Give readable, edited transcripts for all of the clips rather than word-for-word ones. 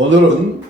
오늘은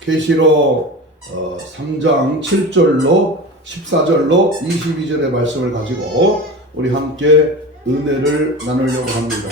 계시록 3장 7절로 14절로 22절의 말씀을 가지고 우리 함께 은혜를 나누려고 합니다.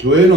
교회는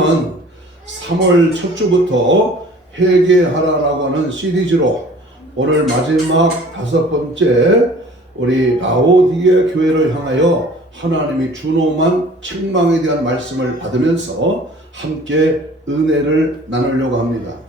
3월 첫 주부터 회개하라라고 하는 시리즈로 오늘 마지막 5번째 우리 라오디게 교회를 향하여 하나님이 준엄한 책망에 대한 말씀을 받으면서 함께 은혜를 나누려고 합니다.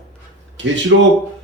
계시록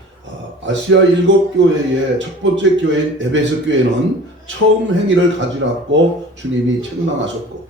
아시아 7교회의 첫 번째 교회인 에베소 교회는 처음 행위를 가지라고 주님이 책망하셨고,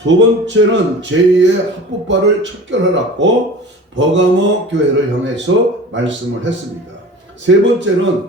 두 번째는 제2의 합법화를 척결하라고 버가모 교회를 향해서 말씀을 했습니다. 세 번째는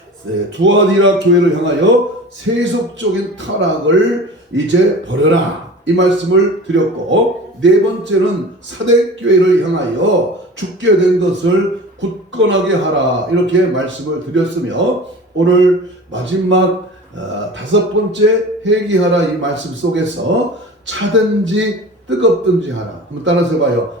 두아디라 교회를 향하여 세속적인 타락을 이제 버려라, 이 말씀을 드렸고, 네 번째는 사대교회를 향하여 죽게 된 것을 굳건하게 하라, 이렇게 말씀을 드렸으며, 오늘 마지막 5번째 회개하라 이 말씀 속에서 차든지 뜨겁든지 하라. 한번 따라서 해봐요.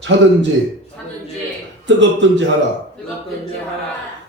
차든지 뜨겁든지 하라.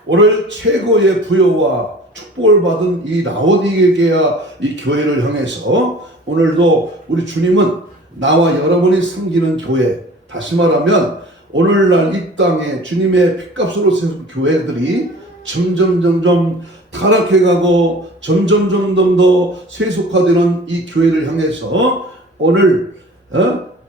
오늘 최고의 부여와 축복을 받은 이 라오디게아 이 교회를 향해서 오늘도 우리 주님은 나와 여러분이 섬기는 교회, 다시 말하면 오늘날 이 땅에 주님의 핏값으로 세운 교회들이 점점 타락해가고 점점 더 세속화되는 이 교회를 향해서 오늘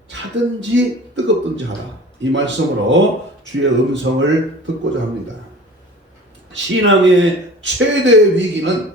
차든지 뜨겁든지 하라, 이 말씀으로 주의 음성을 듣고자 합니다. 신앙의 최대 위기는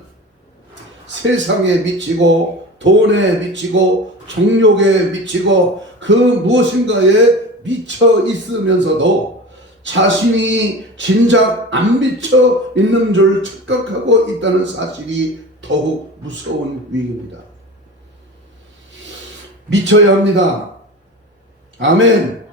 세상에 미치고 돈에 미치고 정욕에 미치고 그 무엇인가에 미쳐 있으면서도 자신이 진작 안 미쳐 있는 줄 착각하고 있다는 사실이 더욱 무서운 위기입니다. 미쳐야 합니다. 아멘.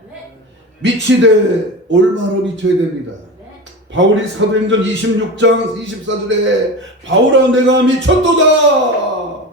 미치되 올바로 미쳐야 됩니다. 바울이 사도행전 26장 24절에 바울아 내가 미쳤도다.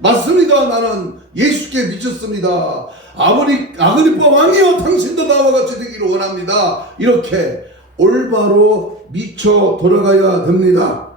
맞습니다. 나는 예수께 미쳤습니다. 아그리빠 왕이여 당신도 나와 같이 되기를 원합니다. 이렇게 올바로 미쳐 돌아가야 됩니다.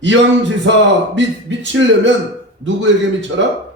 이왕지사 미치려면 누구에게 미쳐라?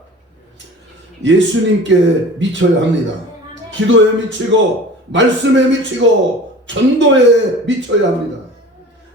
예수님께 미쳐야 합니다. 기도에 미치고 말씀에 미치고 전도에 미쳐야 합니다.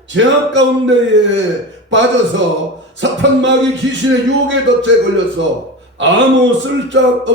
죄악 가운데에 빠져서 사탄 마귀 귀신의 유혹에 덫에 걸려서 아무 쓸짝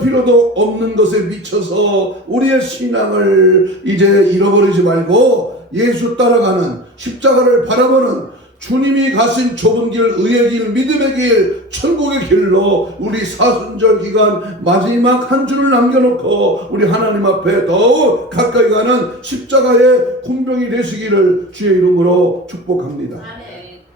필요도 없는 것에 미쳐서 우리의 신앙을 이제 잃어버리지 말고 예수 따라가는, 십자가를 바라보는 주님이 가신 좁은 길, 의의 길, 믿음의 길, 천국의 길로 우리 사순절 기간 마지막 한 주를 남겨놓고 우리 하나님 앞에 더욱 가까이 가는 십자가의 군병이 되시기를 주의 이름으로 축복합니다.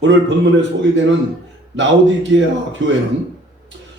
오늘 본문에 소개되는 라오디게아 교회는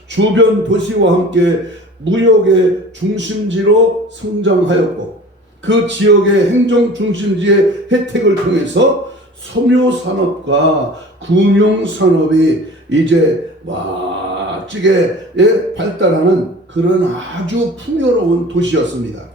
주변 도시와 함께 무역의 중심지로 성장하였고, 그 지역의 행정 중심지의 혜택을 통해서 섬유산업과 금융산업이 이제 멋지게 발달하는 그런 아주 풍요로운 도시였습니다.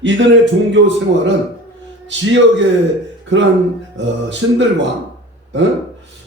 이들의 종교 생활은 지역의 그런 신들과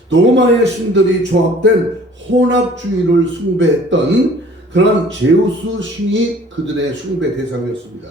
로마의 신들이 조합된 혼합주의를 숭배했던 그런 제우스 신이 그들의 숭배 대상이었습니다.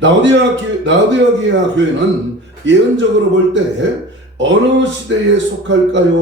라오디게아 교회는 예언적으로 볼 때 어느 시대에 속할까요?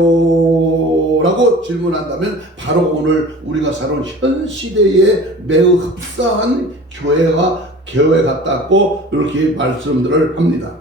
라고 질문한다면 바로 오늘 우리가 살아온 현 시대에 매우 흡사한 교회 같다고 이렇게 말씀들을 합니다.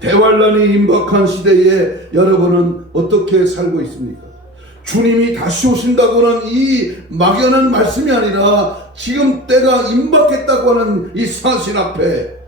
대환란이 임박한 시대에 여러분은 어떻게 살고 있습니까? 주님이 다시 오신다고는 이 막연한 말씀이 아니라 지금 때가 임박했다고 하는 이 사실 앞에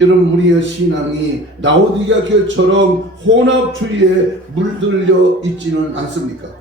여러분, 우리의 신앙이 라오디게아 교회처럼 혼합주의에 물들려 있지는 않습니까?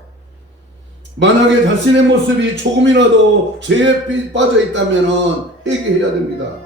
만약에 자신의 모습이 조금이라도 죄에 빠져 있다면 회개해야 됩니다.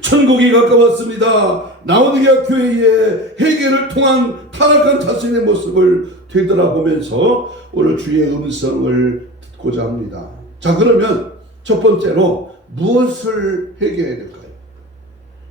천국이 가까웠습니다. 라오디게아 교회의 회개를 통한 타락한 자신의 모습을 되돌아보면서 오늘 주의 음성을 듣고자 합니다. 자, 그러면 첫 번째로 무엇을 회개해야 될까요?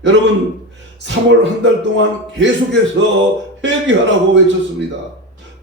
여러분 3월 한 달 동안 계속해서 회개하라고 외쳤습니다.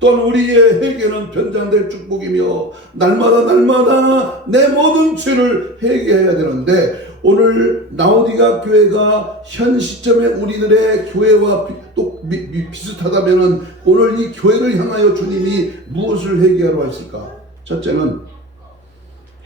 또한 우리의 회개는 변장될 축복이며 날마다 내 모든 죄를 회개해야 되는데, 오늘 라오디가 교회가 현 시점에 우리들의 교회와 또 비슷하다면 오늘 이 교회를 향하여 주님이 무엇을 회개하러 하실까? 첫째는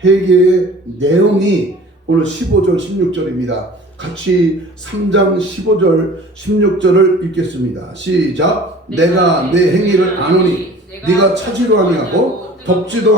회개의 내용이 오늘 15절 16절입니다. 같이 3장 15절 16절을 읽겠습니다. 시작. 내가 내 행위를 아노니 네가 차지도 아니하고 덥지도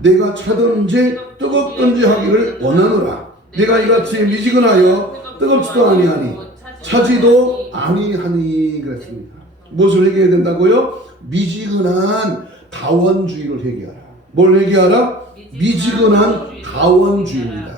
내가 차든지 뜨겁든지 하기를 원하노라. 네가 이같이 미지근하여 뜨겁지도 아니하니 차지도 아니하니 그랬습니다. 무엇을 회개해야 된다고요? 미지근한 다원주의를 회개하라. 뭘 회개하라? 미지근한 다원주의입니다.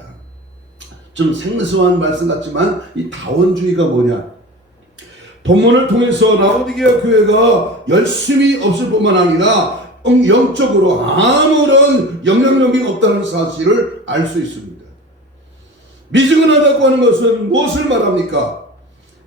좀 생소한 말씀 같지만 이 다원주의가 뭐냐? 본문을 통해서 라오디게아 교회가 열심히 없을 뿐만 아니라 영적으로 아무런 영향력이 없다는 사실을 알 수 있습니다. 미지근하다고 하는 것은 무엇을 말합니까?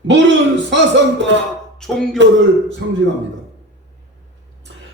물은 사상과 종교를 상징합니다.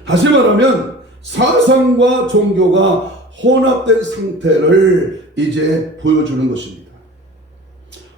다시 말하면 사상과 종교가 혼합된 상태를 이제 보여주는 것입니다.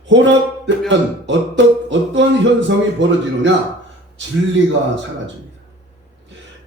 혼합되면 어떠한 현상이 벌어지느냐? 진리가 사라집니다.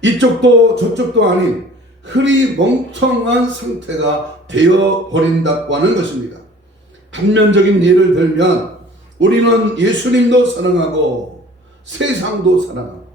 이쪽도 저쪽도 아닌 흐리멍텅한 상태가 되어버린다고 하는 것입니다. 단면적인 예를 들면 우리는 예수님도 사랑하고 세상도 사랑하고,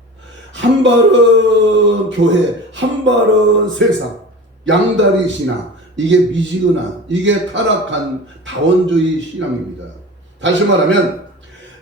한 발은 교회, 한 발은 세상, 양다리 신앙, 이게 미지근한, 이게 타락한 다원주의 신앙입니다. 다시 말하면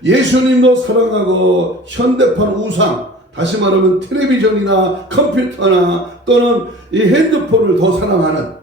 예수님도 사랑하고 현대판 우상, 다시 말하면 텔레비전이나 컴퓨터나 또는 이 핸드폰을 더 사랑하는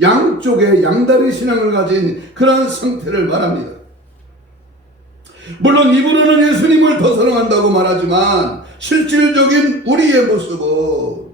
양쪽의 양다리 신앙을 가진 그러한 상태를 말합니다. 물론 입으로는 예수님을 더 사랑한다고 말하지만 실질적인 우리의 모습은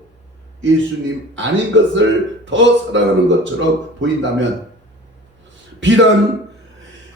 예수님 아닌 것을 더 사랑하는 것처럼 보인다면, 비단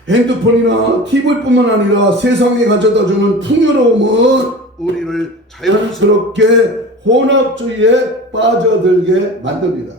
핸드폰이나 TV뿐만 아니라 세상에 가져다주는 풍요로움은 우리를 자연스럽게 혼합주의에 빠져들게 만듭니다.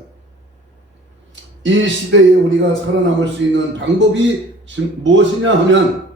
이 시대에 우리가 살아남을 수 있는 방법이 무엇이냐 하면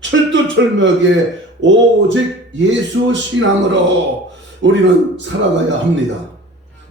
철두철미하게 오직 예수 신앙으로 우리는 살아가야 합니다.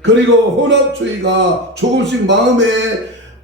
그리고 혼합주의가 조금씩 마음에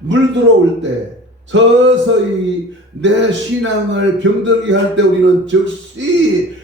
물들어올 때, 서서히 내 신앙을 병들게 할 때 우리는 즉시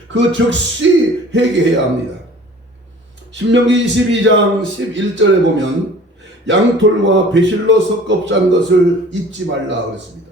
회개해야 합니다. 신명기 22장 11절에 보면 양털과 배실로 섞어 짠 것을 잊지 말라 그랬습니다.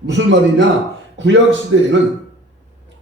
무슨 말이냐? 구약시대에는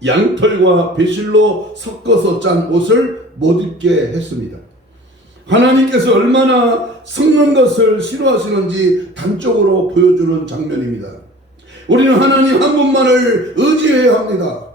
양털과 배실로 섞어서 짠 옷을 못 입게 했습니다. 하나님께서 얼마나 섞는 것을 싫어하시는지 단적으로 보여주는 장면입니다. 우리는 하나님 한 분만을 의지해야 합니다.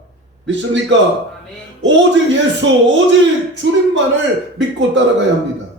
믿습니까? 오직 예수, 오직 주님만을 믿고 따라가야 합니다.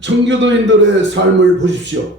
청교도인들의 삶을 보십시오.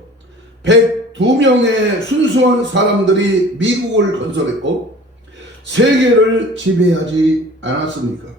102명의 순수한 사람들이 미국을 건설했고 세계를 지배하지 않았습니까?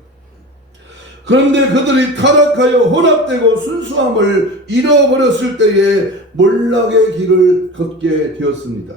그런데 그들이 타락하여 혼합되고 순수함을 잃어버렸을 때에 몰락의 길을 걷게 되었습니다.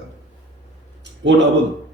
혼합은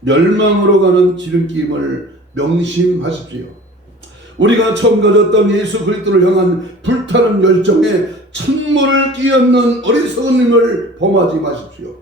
멸망으로 가는 지름길임을 명심하십시오. 우리가 처음 가졌던 예수 그리스도를 향한 불타는 열정에 찬물을 끼얹는 어리석은 님을 범하지 마십시오.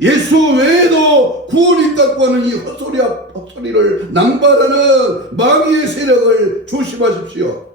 예수 외에도 구원이 있다고 하는 이 헛소리를 낭발하는 마귀의 세력을 조심하십시오.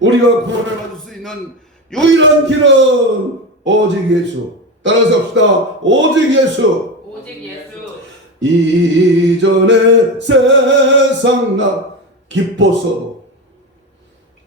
우리가 구원을 받을 수 있는 유일한 길은 오직 예수. 따라서 합시다. 오직 예수. 오직 예수. 이전에 세상 나 기뻤어도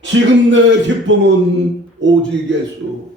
지금 내 기쁨은 오직 예수.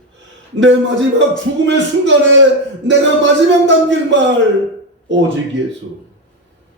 내 마지막 죽음의 순간에 내가 마지막 남길 말 오직 예수.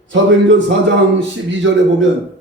사도행전 4장 12절에 보면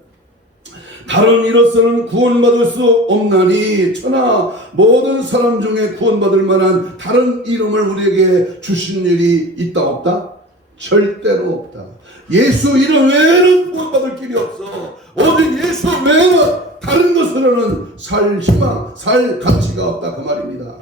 다른 이로서는 구원받을 수 없나니 천하 모든 사람 중에 구원받을 만한 다른 이름을 우리에게 주신 일이 있다 없다? 절대로 없다. 예수 이름 외에는 구원받을 길이 없어. 오직 예수 외에는 다른 것으로는 살 희망, 살 가치가 없다 그 말입니다.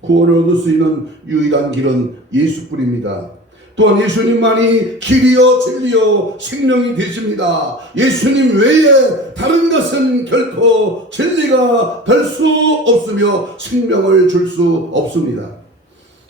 구원을 얻을 수 있는 유일한 길은 예수뿐입니다. 또한 예수님만이 길이요 진리요 생명이 되십니다. 예수님 외에 다른 것은 결코 진리가 될 수 없으며 생명을 줄 수 없습니다.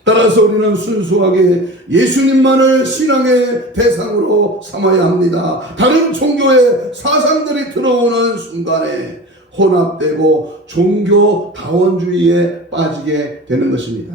따라서 우리는 순수하게 예수님만을 신앙의 대상으로 삼아야 합니다. 다른 종교의 사상들이 들어오는 순간에 혼합되고 종교 다원주의에 빠지게 되는 것입니다.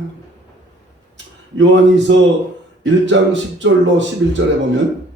요한이서 1장 10절로 11절에 보면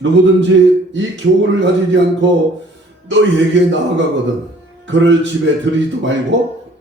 누구든지 이 교훈을 가지지 않고 너희에게 나아가거든 그를 집에 들이지도 말고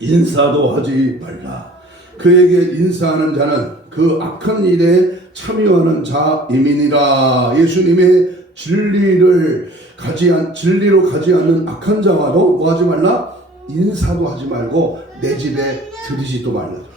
인사도 하지 말라. 그에게 인사하는 자는 그 악한 일에 참여하는 자임이니라. 예수님의 진리로 가지 않는 악한 자와도 뭐 하지 말라? 인사도 하지 말고 내 집에 들이지도 말라.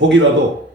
혹이라도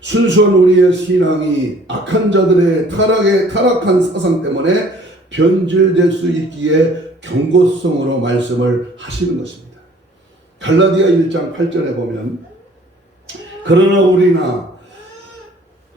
순수한 우리의 신앙이 악한 자들의 타락한 사상 때문에 변질될 수 있기에 경고성으로 말씀을 하시는 것입니다. 갈라디아 1장 8절에 보면 그러나 우리나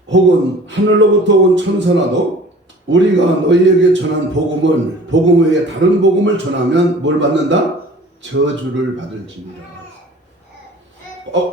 혹은 하늘로부터 온 천사라도 우리가 너희에게 전한 복음 외에 다른 복음을 전하면 뭘 받는다? 저주를 받을지니라.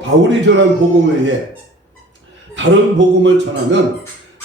바울이 전한 복음 외에 다른 복음을 전하면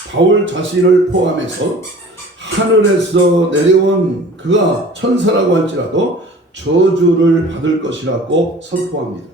바울 자신을 포함해서 하늘에서 내려온 그가 천사라고 할지라도 저주를 받을 것이라고 선포합니다.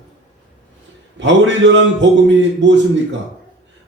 바울이 전한 복음이 무엇입니까?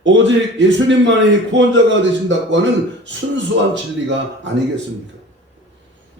오직 예수님만이 구원자가 되신다고 하는 순수한 진리가 아니겠습니까?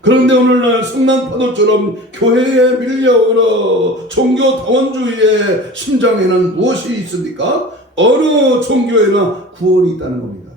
그런데 오늘날 성난파도처럼 교회에 밀려오는 종교 다원주의의 심장에는 무엇이 있습니까? 어느 종교에나 구원이 있다는 겁니다.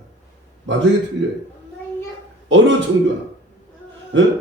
맞아요, 틀려요? 어느 종교나. 네?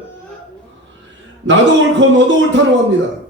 나도 옳고 너도 옳다고 합니다.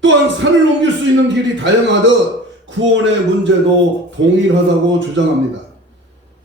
또한 산을 옮길 수 있는 길이 다양하듯 구원의 문제도 동일하다고 주장합니다.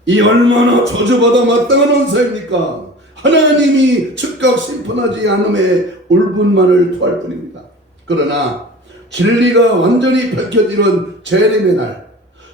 이 얼마나 저주받아 마땅한 언사입니까? 하나님이 즉각 심판하지 않음에 울분만을 토할 뿐입니다. 그러나 진리가 완전히 밝혀지는 재림의 날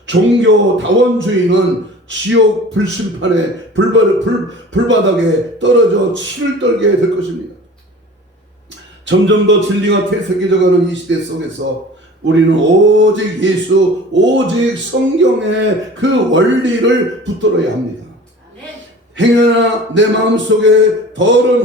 종교 다원주의는 지옥 불심판에 불바닥에 떨어져 치를 떨게 될 것입니다. 점점 더 진리가 퇴색해져가는 이 시대 속에서 우리는 오직 예수, 오직 성경의 그 원리를 붙들어야 합니다. 행여나 내 마음속에 더러운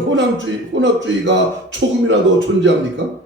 혼합주의가 조금이라도 존재합니까?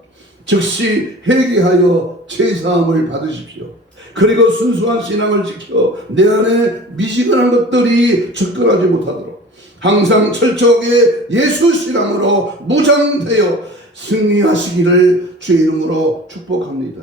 즉시 회개하여 제사함을 받으십시오. 그리고 순수한 신앙을 지켜 내 안에 미지근한 것들이 접근하지 못하도록 항상 철저하게 예수 신앙으로 무장되어 승리하시기를 주의 이름으로 축복합니다.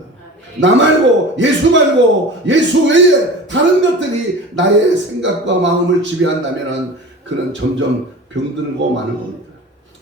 나 말고 예수 외에 다른 것들이 나의 생각과 마음을 지배한다면 그는 점점 병들고 마는 겁니다.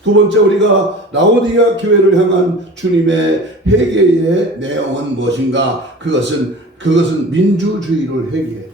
두 번째, 우리가 라오디게아 교회를 향한 주님의 회개의 내용은 무엇인가? 그것은 민주주의를 회개해.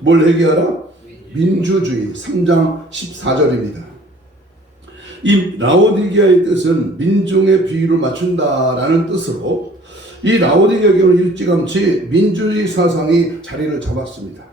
뭘 회개하라? 민주주의. 3장 14절입니다. 이 라오디게아의 뜻은 민중의 비율을 맞춘다라는 뜻으로 이 라오디게아 교회는 일찌감치 민주주의 사상이 자리를 잡았습니다.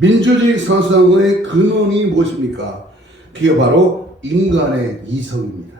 민주주의 사상의 근원이 무엇입니까? 그게 바로 인간의 이성입니다.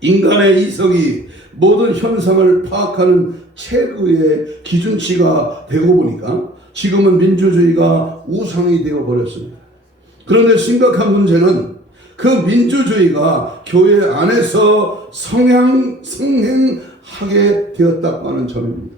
인간의 이성이 모든 현상을 파악하는 최고의 기준치가 되고 보니까 지금은 민주주의가 우상이 되어 버렸습니다. 그런데 심각한 문제는 그 민주주의가 교회 안에서 성행하게 되었다고 하는 점입니다.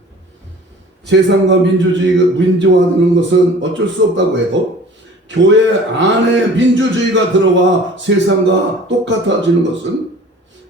세상과 민주주의가 민주화되는 것은 어쩔 수 없다고 해도 교회 안에 민주주의가 들어와 세상과 똑같아지는 것은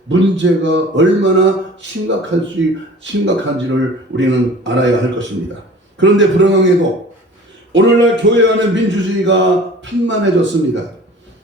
문제가 얼마나 심각한지를 우리는 알아야 할 것입니다. 그런데 불행하게도 오늘날 교회 안에 민주주의가 편만해졌습니다.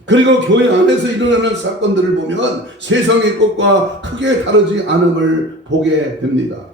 그리고 교회 안에서 일어나는 사건들을 보면 세상의 것과 크게 다르지 않음을 보게 됩니다.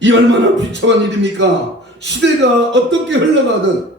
이 얼마나 비참한 일입니까? 시대가 어떻게 흘러가든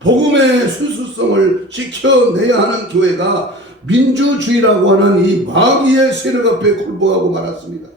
복음의 순수성을 지켜내야 하는 교회가 민주주의라고 하는 이 마귀의 세력 앞에 굴복하고 말았습니다.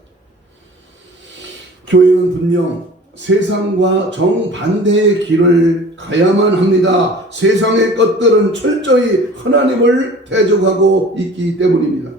교회는 분명 세상과 정반대의 길을 가야만 합니다. 세상의 것들은 철저히 하나님을 대적하고 있기 때문입니다.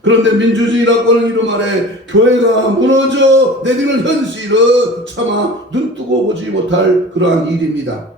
그런데 민주주의라고 하는 이름 아래 교회가 무너져 내리는 현실은 차마 눈뜨고 보지 못할 그러한 일입니다.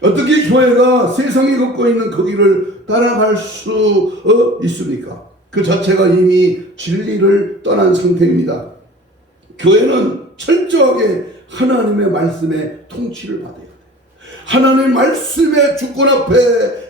어떻게 교회가 세상이 걷고 있는 그 길을 따라갈 수 있습니까? 그 자체가 이미 진리를 떠난 상태입니다. 교회는 철저하게 하나님의 말씀에 통치를 받아야 돼요. 하나님의 말씀의 주권 앞에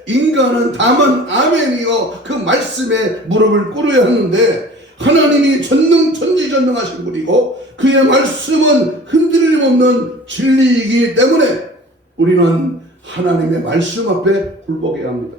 인간은 다만 아멘이요 그 말씀에 무릎을 꿇어야 하는데, 하나님이 전지전능하신 분이고 그의 말씀은 흔들림 없는 진리이기 때문에 우리는 하나님의 말씀 앞에 굴복해야 합니다.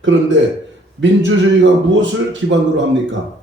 그런데 민주주의가 무엇을 기반으로 합니까?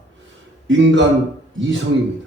인간 이성입니다.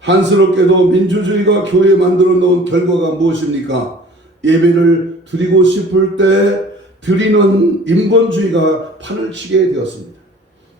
한스럽게도 민주주의가 교회에 만들어 놓은 결과가 무엇입니까? 예배를 드리고 싶을 때 드리는 인본주의가 판을 치게 되었습니다.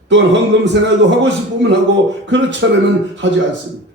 또한 헌금 생활도 하고 싶으면 하고 그렇지 않으면 하지 않습니다.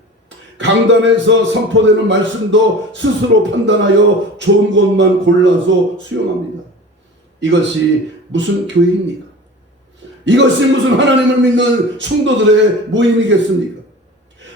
강단에서 선포되는 말씀도 스스로 판단하여 좋은 것만 골라서 수용합니다. 이것이 무슨 교회입니까? 이것이 무슨 하나님을 믿는 성도들의 모임이겠습니까?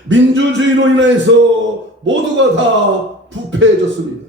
민주주의로 인해서 모두가 다 부패해졌습니다.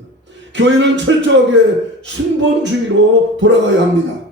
교회는 철저하게 신본주의로 돌아가야 합니다.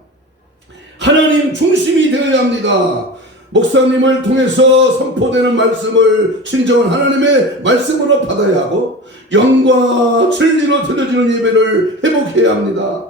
하나님 중심이 되어야 합니다. 목사님을 통해서 선포되는 말씀을 진정한 하나님의 말씀으로 받아야 하고 영과 진리로 드려지는 예배를 회복해야 합니다.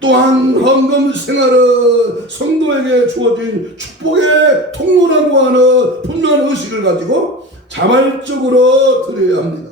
또한 헌금 생활은 성도에게 주어진 축복의 통로라고 하는 분명한 의식을 가지고 자발적으로 드려야 합니다.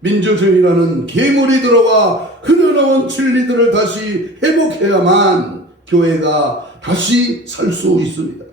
민주주의라는 괴물이 들어와 흘러나온 진리들을 다시 회복해야만 교회가 다시 살 수 있습니다.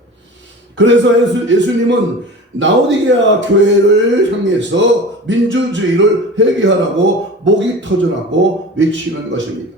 그래서 예수님은 라오디게아 교회를 향해서 민주주의를 회개하라고 목이 터져라고 외치는 것입니다.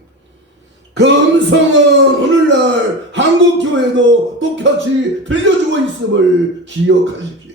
그 음성은 오늘날 한국교회도 똑같이 들려주고 있음을 기억하십시오.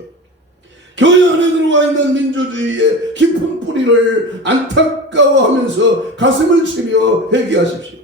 교회 안에 들어와 있는 민주주의의 깊은 뿌리를 안타까워하면서 가슴을 치며 회개하십시오.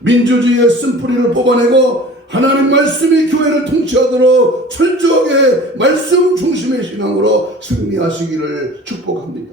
민주주의의 쓴뿌리를 뽑아내고 하나님 말씀이 교회를 통치하도록 철저하게 말씀 중심의 신앙으로 승리하시기를 축복합니다.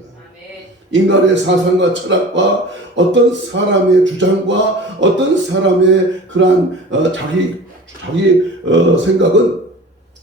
인간의 사상과 철학과 어떤 사람의 주장과 어떤 사람의 그러한 자기 생각은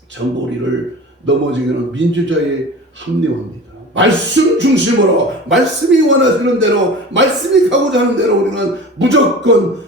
전부 우리를 넘어지기는 민주주의에 합리화합니다. 말씀 중심으로 말씀이 원하시는 대로 말씀이 가고자 하는 대로 우리는 무조건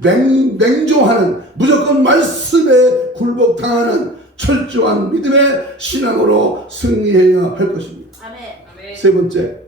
맹조하는, 무조건 말씀에 굴복당하는 철저한 믿음의 신앙으로 승리해야 할 것입니다. 아멘. 세 번째,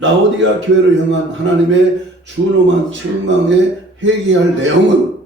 라오디게아 교회를 향한 하나님의 준엄한 책망에 회개할 내용은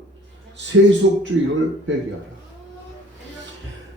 세속주의를 회개하라.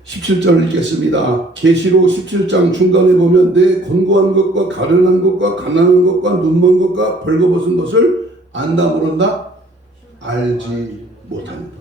17절을 읽겠습니다. 계시록 17장 중간에 보면 내 곤고한 것과 가련한 것과 가난한 것과 눈먼 것과 벌거벗은 것을 안다 모른다? 알지 못하는 것.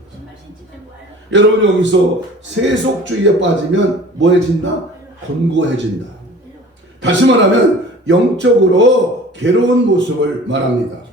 여러분 여기서 세속주의에 빠지면 뭐해진다? 곤고해진다. 다시 말하면 영적으로 괴로운 모습을 말합니다.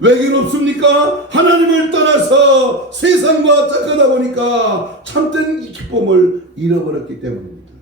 왜 괴롭습니까? 하나님을 떠나서 세상과 짝하다 보니까 참된 기쁨을 잃어버렸기 때문입니다.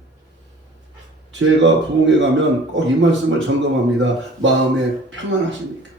제가 부흥회 가면 꼭 이 말씀을 점검합니다. 마음에 평안하십니까?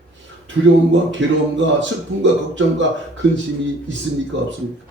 두려움과 괴로움과 슬픔과 걱정과 근심이 있습니까? 없습니까?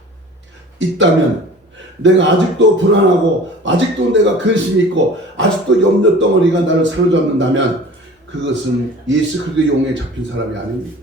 있다면 내가 아직도 불안하고 아직도 내가 근심이 있고 아직도 염려 덩어리가 나를 사로잡는다면 그것은 예수 그리스도의 용에 잡힌 사람이 아닙니다.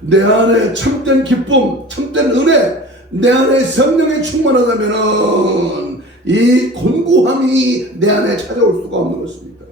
내 안에 참된 기쁨, 참된 은혜, 내 안에 성령이 충만하다면 이 곤고함이 내 안에 찾아올 수가 없는 것입니다.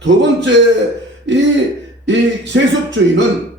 두 번째, 이 세속주의는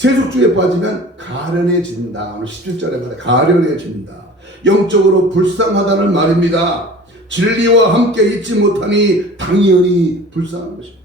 세속주의에 빠지면 가련해진다. 오늘 17절에 말해 가련해진다. 영적으로 불쌍하다는 말입니다. 진리와 함께 있지 못하니 당연히 불쌍한 것입니다.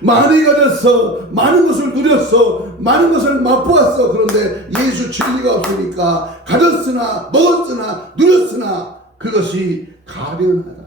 많이 가졌어, 많은 것을 누렸어, 많은 것을 맛보았어. 그런데 예수 진리가 없으니까 가졌으나 먹었으나 누렸으나 그것이 가련하다.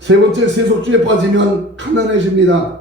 세 번째, 세속주의에 빠지면 가난해집니다.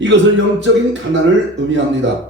이것은 영적인 가난을 의미합니다.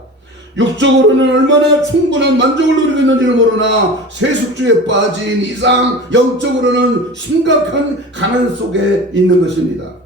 육적으로는 얼마나 충분한 만족을 누리고 있는지를 모르나 세속주의에 빠진 이상 영적으로는 심각한 가난 속에 있는 것입니다.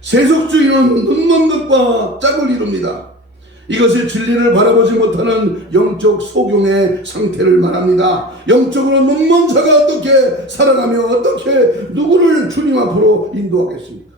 세속주의는 눈먼 것과 짝을 이룹니다. 이것이 진리를 바라보지 못하는 영적 소경의 상태를 말합니다. 영적으로 눈먼 자가 어떻게 살아가며 어떻게 누구를 주님 앞으로 인도하겠습니까?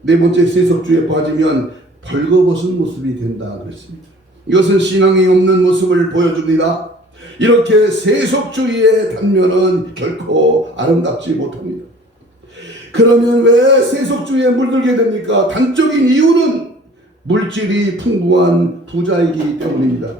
네 번째, 세속주의에 빠지면 벌거벗은 모습이 된다 그랬습니다. 이것은 신앙이 없는 모습을 보여줍니다. 이렇게 세속주의의 단면은 결코 아름답지 못합니다. 그러면 왜 세속주의에 물들게 됩니까? 단적인 이유는 물질이 풍부한 부자이기 때문입니다.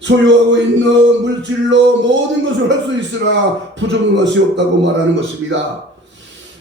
소유하고 있는 물질로 모든 것을 할 수 있으나 부족한 것이 없다고 말하는 것입니다.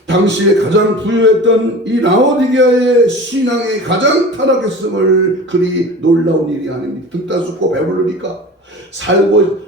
당시에 가장 부유했던 이 라오디게아의 신앙이 가장 타락했음을 그리 놀라운 일이 아닙니다. 듣다 죽고 배부르니까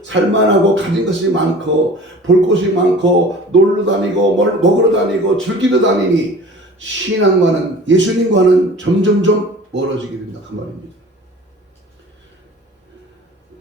살만하고 가진 것이 많고 볼 곳이 많고 놀러 다니고 먹으러 다니고 즐기러 다니니 신앙과는, 예수님과는 점점점 멀어지게 된다 그 말입니다.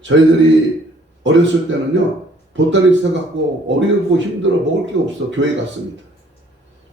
저희들이 어렸을 때는요, 보따리 싸갖고 어렵고 힘들어 먹을 게 없어 교회 갔습니다.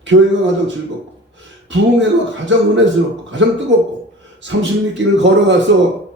교회가 가장 즐겁고 부흥회가 가장 은혜스럽고 가장 뜨겁고 30리길을 걸어가서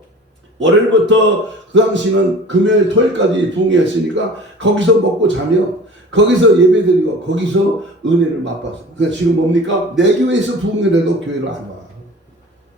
월요일부터 그 당시는 금요일 토요일까지 부흥회였으니까 거기서 먹고 자며 거기서 예배드리고 거기서 은혜를 맛봤어. 그래서 지금 뭡니까? 내 교회에서 부흥회를 해도 교회를 안 와.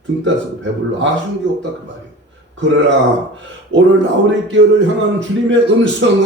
등 따서 배불러. 아쉬운 게 없다 그 말이에요. 그러나 오늘 라오디게아를 향한 주님의 음성은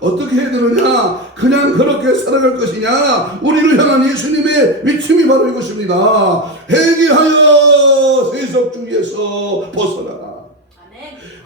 어떻게 해야 되느냐? 그냥 그렇게 살아갈 것이냐? 우리를 향한 예수님의 미침이 바로 이것입니다. 회개하여 세속주의에서 벗어나라.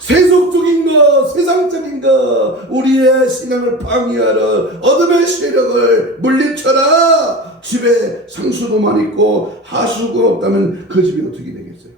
세속적인 것, 세상적인 것, 우리의 신앙을 방해하는 어둠의 세력을 물리쳐라. 집에 상수도만 있고 하수구가 없다면 그 집이 어떻게 되겠어요?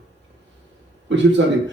우리 집사님,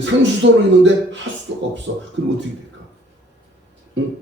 상수도는 있는데 하수도가 없어. 그럼 어떻게 될까? 응?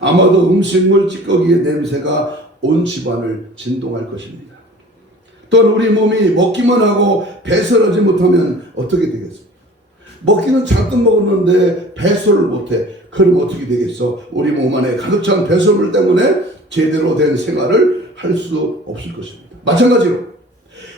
아마도 음식물 찌꺼기의 냄새가 온 집안을 진동할 것입니다. 또한 우리 몸이 먹기만 하고 배설하지 못하면 어떻게 되겠습니까? 먹기는 잔뜩 먹었는데 배설을 못해. 그럼 어떻게 되겠어? 우리 몸 안에 가득 찬 배설물 때문에 제대로 된 생활을 할 수 없을 것입니다. 마찬가지로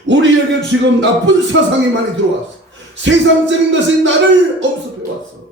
우리에게 지금 나쁜 사상이 많이 들어왔어. 세상적인 것이 나를 엄습해왔어.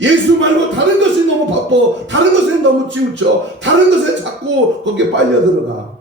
예수 말고 다른 것이 너무 바빠. 다른 것에 너무 치우쳐. 다른 것에 자꾸 거기에 빨려 들어가.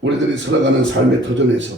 우리들이 살아가는 삶의 터전에서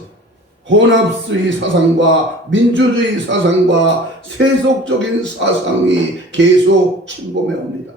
혼합주의 사상과 민주주의 사상과 세속적인 사상이 계속 침범해 옵니다.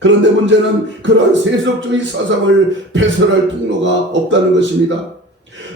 그런데 문제는 그러한 세속주의 사상을 배설할 통로가 없다는 것입니다.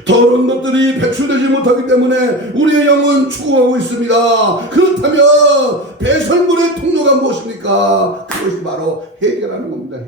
더러운 것들이 배출되지 못하기 때문에 우리의 영은 죽어가고 있습니다. 그렇다면 배설물의 통로가 무엇입니까? 그것이 바로 회개라는 겁니다.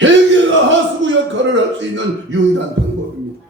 회개가 하수구 역할을 할 수 있는 유일한 방법입니다.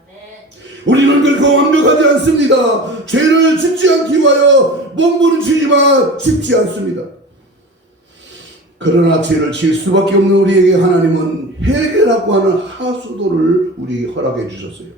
우리는 결코 완벽하지 않습니다. 죄를 짓지 않기 위하여 몸부림치지만 짓지 않습니다. 그러나 죄를 지을 수밖에 없는 우리에게 하나님은 회개라고 하는 하수도를 우리에게 허락해 주셨어요.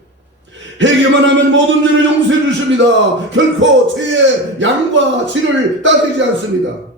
회개만 하면 모든 죄를 용서해 주십니다. 결코 죄의 양과 질을 따지지 않습니다.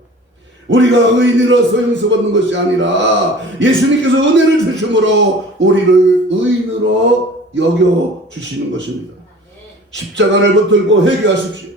우리가 의인이라서 용서받는 것이 아니라 예수님께서 은혜를 주심으로 우리를 의인으로 여겨주시는 것입니다. 십자가를 붙들고 회개하십시오.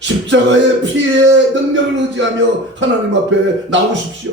십자가의 피의 능력을 의지하며 하나님 앞에 나오십시오.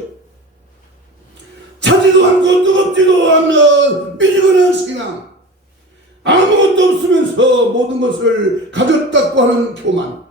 차지도 않고 뜨겁지도 않는 미지근한 신앙, 아무것도 없으면서 모든 것을 가졌다고 하는 교만,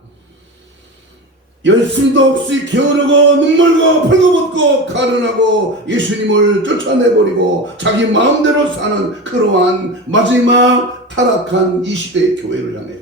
열심도 없이 게으르고 눈물고 벌거벗고 살아나고 예수님을 쫓아내버리고 자기 마음대로 사는 그러한 마지막 타락한 이 시대의 교회를 향해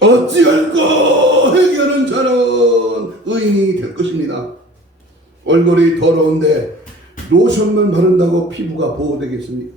어찌할꼬 회개하는 자는 의인이 될 것입니다. 얼굴이 더러운데 로션만 바른다고 피부가 보호되겠습니까?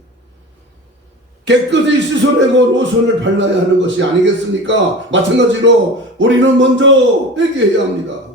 깨끗이 씻어내고 로션을 발라야 하는 것이 아니겠습니까? 마찬가지로 우리는 먼저 회개해야 합니다.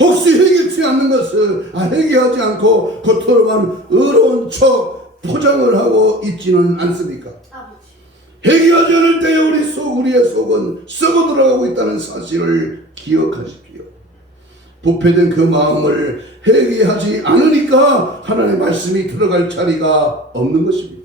혹시 회개치 않는 것을 회개하지 않고 겉으로만 의로운 척 포장을 하고 있지는 않습니까? 회개하지 않을 때 우리의 속은 썩어 들어가고 있다는 사실을 기억하십시오. 부패된 그 마음을 회개하지 않으니까 하나님의 말씀이 들어갈 자리가 없는 것입니다.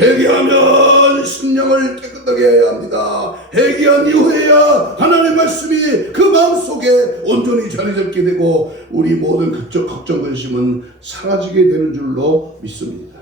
회개하면 심령을 깨끗하게 해야 합니다. 회개한 이후에야 하나님의 말씀이 그 마음속에 온전히 자리 잡게 되고 우리 모든 걱정 근심은 사라지게 되는 줄로 믿습니다.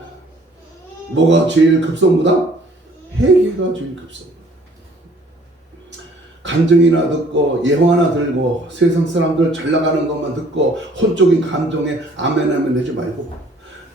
뭐가 제일 급선무다? 회개가 제일 급선무. 간증이나 듣고 예화나 들고 세상 사람들 잘 나가는 것만 듣고 혼적인 감정에 아멘 내지 말고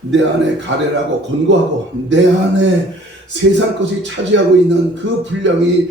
내 안에 가래라고 권고하고 내 안에 세상 것이 차지하고 있는 그 분량이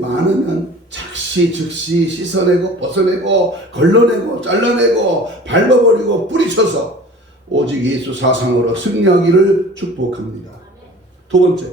많으면 즉시 씻어내고 벗어내고 걸러내고 잘라내고 밟아버리고 뿌리쳐서 오직 예수 사상으로 승리하기를 축복합니다. 두 번째,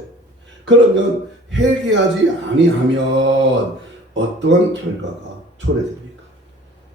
그러면 회개하지 아니하면 어떠한 결과가 초래됩니까?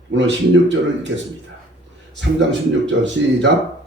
오늘 16절을 읽겠습니다. 3장 16절 시작.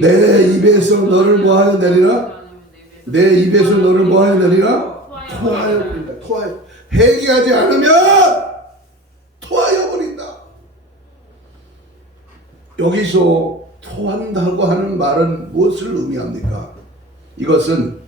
내 입에서 너를 뭐하여 내리라? 내 입에서 너를 뭐하여 내리라? 토하여 버린다. 토하여. 회개하지 않으면 토하여 버린다. 여기서 토한다고 하는 말은 무엇을 의미합니까? 이것은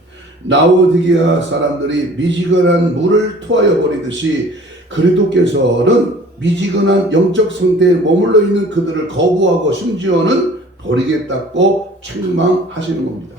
라오디게아 사람들이 미지근한 물을 토하여 버리듯이 그리스도께서는 미지근한 영적 상태에 머물러 있는 그들을 거부하고 심지어는 버리겠다고 책망하시는 겁니다.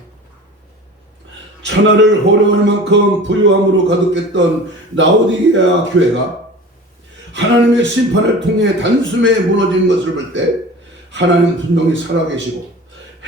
천하를 호령할 만큼 부유함으로 가득했던 라오디게아 교회가 하나님의 심판을 통해 단숨에 무너진 것을 볼 때 하나님은 분명히 살아계시고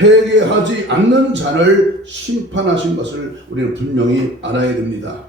회개하지 않는 자를 심판하신 것을 우리는 분명히 알아야 됩니다.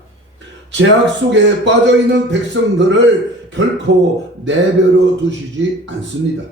죄악 속에 빠져있는 백성들을 결코 내버려 두시지 않습니다.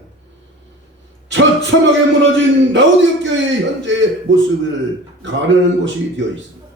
처참하게 무너진 라오디게아 교회의 현재의 모습을 가르는 것이 되어 있습니다.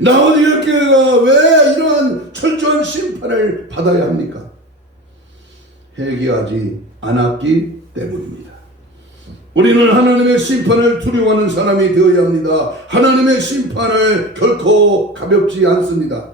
라오디게아 교회가 왜 이러한 철저한 심판을 받아야 합니까? 회개하지 않았기 때문입니다. 우리는 하나님의 심판을 두려워하는 사람이 되어야 합니다. 하나님의 심판을 결코 가볍지 않습니다.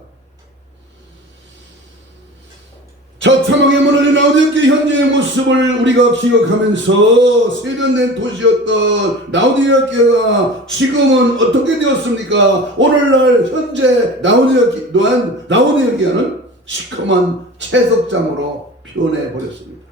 처참하게 무너진 라오디게아 현재의 모습을 우리가 기억하면서 세련된 도시였던 라오디게아가 지금은 어떻게 되었습니까? 오늘날 현재 라오디게아는 시커먼 채석장으로 변해버렸습니다.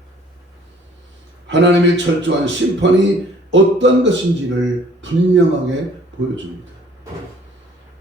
하나님의 철저한 심판이 어떤 것인지를 분명하게 보여줍니다.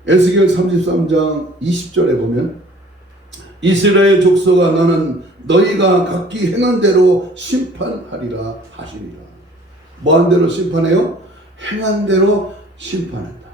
에스겔 33장 20절에 보면 이스라엘 족속아 너는 너희가 각기 행한 대로 심판하리라 하시니라. 뭐한 대로 심판해요? 행한 대로 심판한다.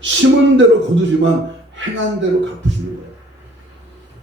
심은 대로 거두지만 행한 대로 갚으시는 거예요.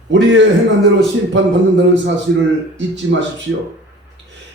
우리의 행한 대로 심판받는다는 사실을 잊지 마십시오.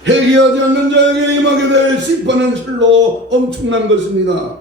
회개하지 않는 자에게 임하게 될 심판은 실로 엄청난 것입니다.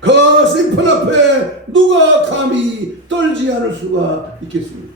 그 심판 앞에 누가 감히 떨지 않을 수가 있겠습니까?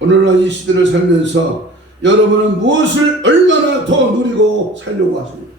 오늘날 이 시대를 살면서 여러분은 무엇을 얼마나 더 누리고 살려고 하십니까?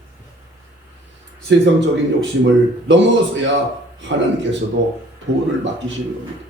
세상적인 욕심을 넘어서야 하나님께서도 돈을 맡기시는 겁니다.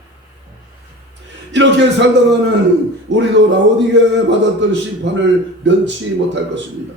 이렇게 살다가는 우리도 라오디게아에 받았던 심판을 면치 못할 것입니다.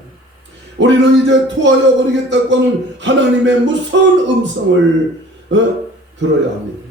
우리는 이제 토하여 버리겠다고 하는 하나님의 무서운 음성을 들어야 합니다.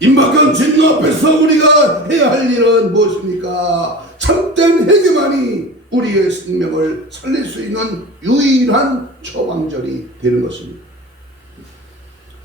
임박한 진노 앞에서 우리가 해야 할 일은 무엇입니까? 참된 회개만이 우리의 생명을 살릴 수 있는 유일한 처방전이 되는 것입니다.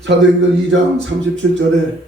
사도행전 2장 37절에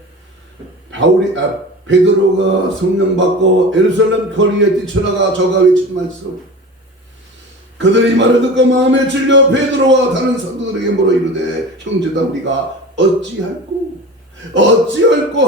베드로가 성령 받고 예루살렘 거리에 뛰쳐나가 저가 외친 말씀, 그들이 이 말을 듣고 마음에 찔려 베드로와 다른 사도들에게 물어 이르되 형제다 우리가 어찌할꼬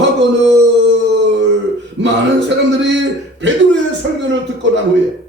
하거늘 많은 사람들이 베드로의 설교를 듣고 난 후에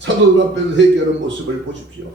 사도들 앞에서 회개하는 모습을 보십시오.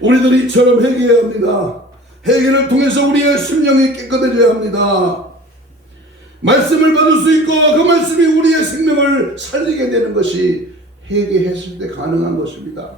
우리들이 이처럼 회개해야 합니다. 회개를 통해서 우리의 심령이 깨끗해져야 합니다. 말씀을 받을 수 있고 그 말씀이 우리의 생명을 살리게 되는 것이 회개했을 때 가능한 것입니다.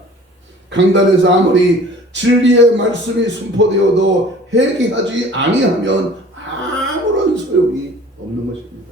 강단에서 아무리 진리의 말씀이 선포되어도 회개하지 아니하면 아무런 소용이 없는 것입니다.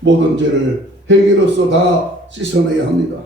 모든 죄를 회개로서 다 씻어내야 합니다.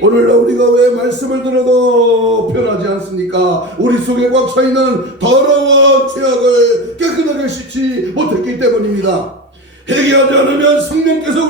오늘날 우리가 왜 말씀을 들어도 변하지 않습니까? 우리 속에 꽉 차있는 더러운 죄악을 깨끗하게 씻지 못했기 때문입니다. 회개하지 않으면 성령께서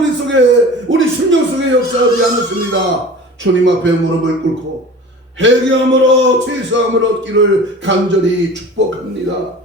우리 심령 속에 역사하지 않습니다. 주님 앞에 무릎을 꿇고 회개함으로 죄사함을 얻기를 간절히 축복합니다.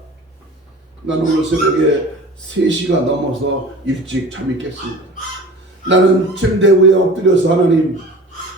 난 오늘 새벽에 3시가 넘어서 일찍 잠이 깼습니다. 나는 침대 위에 엎드려서 하나님,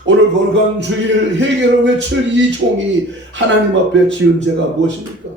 오늘 거룩한 주일 회개를 외칠 이 종이 하나님 앞에 지은 죄가 무엇입니까?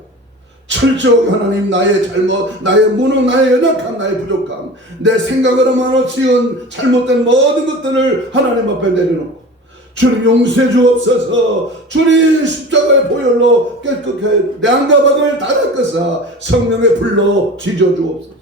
철저하게 하나님, 나의 잘못, 나의 무능, 나의 연약함, 나의 부족함, 내 생각으로만 지은 잘못된 모든 것들을 하나님 앞에 내려놓고 주님 용서해 주옵소서. 주님 십자가의 보혈로 깨끗하게 내 안과 밖을 다 닦으사 성령의 불로 지져 주옵소서.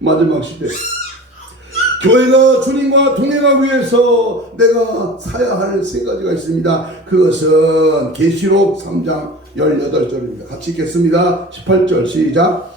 마지막 시대 교회가 주님과 동행하기 위해서 내가 사야 할 3가지가 있습니다. 그것은 계시록 3장 18절입니다. 같이 읽겠습니다. 18절 시작.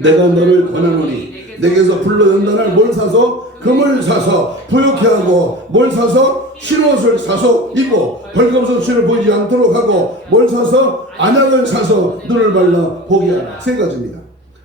내가 너를 권하노니 내게서 불로 연단할 뭘 사서 금을 사서 부욕케 하고, 뭘 사서 흰옷을 사서 입고 벌거벗은 신을 보이지 않도록 하고, 뭘 사서 안약을 사서 눈을 발라 보게 하라. 3가지입니다.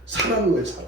사라는 거예요. 사라.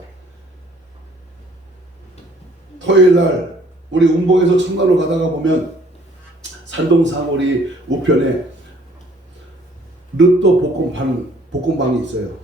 토요일날 우리 운봉에서 청라로 가다가 보면 산동 사거리 우편에 르또 볶음방이 있어요.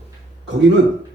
거기는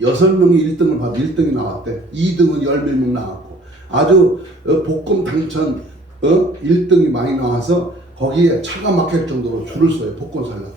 6명이 1등을 받아 1등이 나왔대. 2등은 10명 나왔고, 아주 볶음 당첨 1등이 많이 나와서 거기에 차가 막힐 정도로 줄을 서요. 볶음 살라고.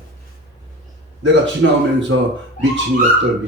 내가 지나오면서 미친 것들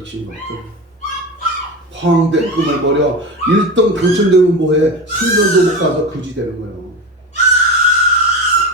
황대 꿈을 버려 1등 당첨되면 뭐해? 승전도 못 가서 거지 되는 거예요.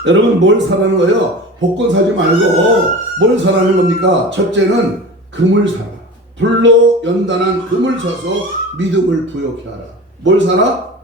여러분, 뭘 사라는 거예요? 복권 사지 말고 뭘 사라는 겁니까? 첫째는 금을 사라. 불로 연단한 금을 사서 믿음을 부여케 하라. 뭘 사라?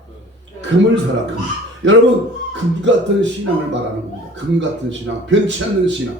금을 사라. 금. 여러분, 금 같은 신앙을 말하는 겁니다. 금 같은 신앙, 변치 않는 신앙.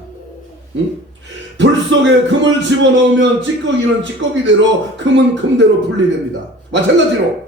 응? 불 속에 금을 집어넣으면 찌꺼기는 찌꺼기대로, 금은 금대로 분리됩니다. 마찬가지로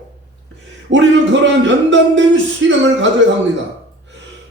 우리는 그러한 연단된 신앙을 가져야 합니다.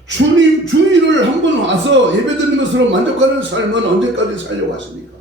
주님 주일을 한번 와서 예배드리는 것으로 만족하는 삶은 언제까지 살려고 하십니까?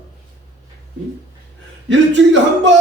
일주일에 한 번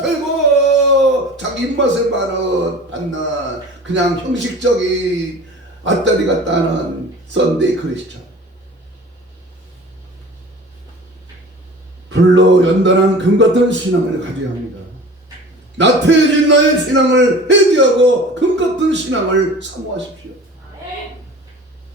결국 자기 입맛에 받는 그냥 형식적인 왔다리 갔다 하는 썬데이 크리스천. 불로 연단한 금같은 신앙을 가져야 합니다. 나태해진 나의 신앙을 회개하고 금같은 신앙을 사모하십시오.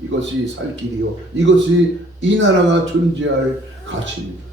이것이 살 길이요, 이것이 이 나라가 존재할 가치입니다.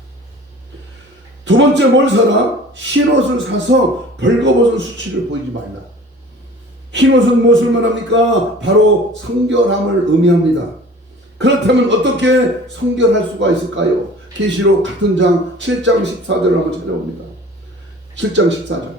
2번째, 뭘 사라? 흰옷을 사서 벌거벗은 수치를 보이지 말라. 흰옷은 무엇을 말합니까? 바로 성결함을 의미합니다. 그렇다면 어떻게 성결할 수가 있을까요? 계시록 같은 장 7장 14절을 한번 찾아봅니다. 7장 14절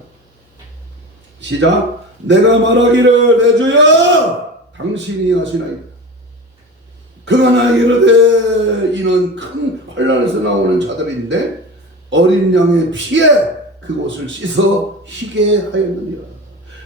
시작. 내가 말하기를 내 주여 당신이 하시나이다. 그가 나에게 이르되 이는 큰 환난에서 나오는 자들인데 어린 양의 피에 그곳을 씻어 희게 하였느니라.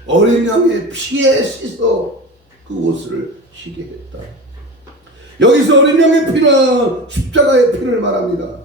어린 양의 피에 씻어 그곳을 희게 했다. 여기서 어린 양의 피는 십자가의 피를 말합니다.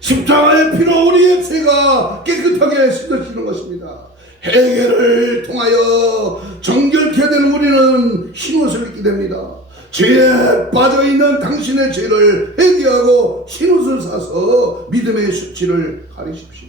십자가의 피로 우리의 죄가 깨끗하게 씻어지는 것입니다. 회개를 통하여 정결케 된 우리는 흰옷을 입게 됩니다. 죄에 빠져있는 당신의 죄를 회개하고 흰옷을 사서 믿음의 수치를 가리십시오.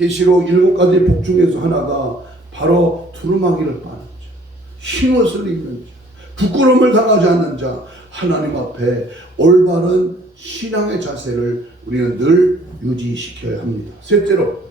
계시록 7가지 복 중에서 하나가 바로 두루마기를 빠는 자, 흰옷을 입는 자, 부끄러움을 당하지 않는 자, 하나님 앞에 올바른 신앙의 자세를 우리는 늘 유지시켜야 합니다. 셋째로,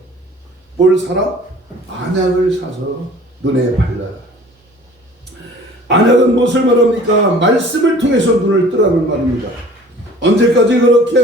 뭘 사라? 안약을 사서 눈에 발라라. 안약은 무엇을 말합니까? 말씀을 통해서 눈을 뜨라는 말입니다. 언제까지 그렇게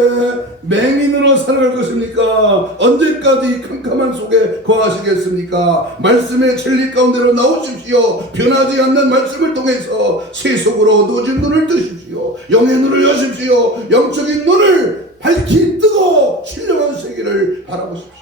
맹인으로 살아갈 것입니까? 언제까지 캄캄한 속에 거하시겠습니까? 말씀의 진리 가운데로 나오십시오. 변하지 않는 말씀을 통해서 세속으로 누진 눈을 뜨십시오. 영의 눈을 여십시오. 영적인 눈을 밝히 뜨고 신령한 세계를 바라보십시오.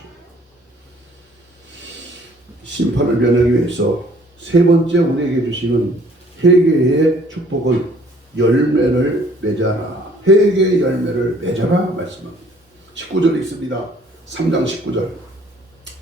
심판을 면하기 위해서 세 번째 우리에게 주시는 회개의 축복은 열매를 맺어라. 회개의 열매를 맺어라 말씀합니다. 19절 있습니다. 3장 19절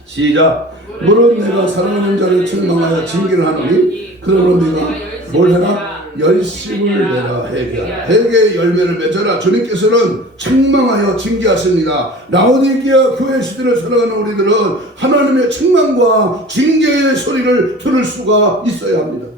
시작. 물은 내가 사랑하는 자를 책망하여 징계를 하노니 그러므로 네가 뭘 해라? 열심을 내라. 회개하라. 회개의 열매를 맺어라. 주님께서는 책망하여 징계하십니다. 라오디게아 교회 시대를 살아가는 우리들은 하나님의 책망과 징계의 소리를 들을 수가 있어야 합니다.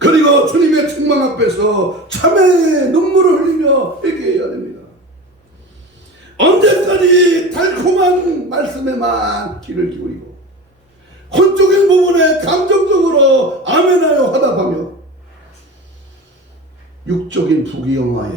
그리고 주님의 책망 앞에서 참회의 눈물을 흘리며 회개해야 됩니다. 언제까지 달콤한 말씀에만 귀를 기울이고 혼적인 부분에 감정적으로 아멘하여 화답하며 육적인 부귀영화에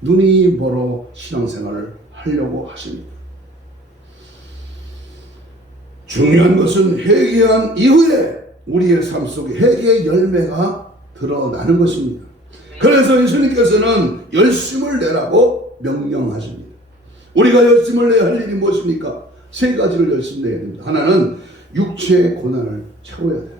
눈이 멀어 신앙생활을 하려고 하십니다. 중요한 것은 회개한 이후에 우리의 삶 속에 회개의 열매가 드러나는 것입니다. 그래서 예수님께서는 열심을 내라고 명령하십니다. 우리가 열심을 내야 할 일이 무엇입니까? 세 가지를 열심히 내야 됩니다. 하나는 육체의 고난을 채워야 됩니다.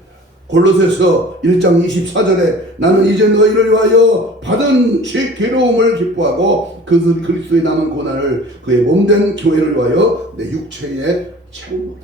골로새서 1장 24절에 나는 이제 너희를 위하여 받은 죄 괴로움을 기뻐하고 그리스도의 남은 고난을 그의 몸된 교회를 위하여 내 육체에 채우노라.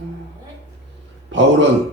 바울은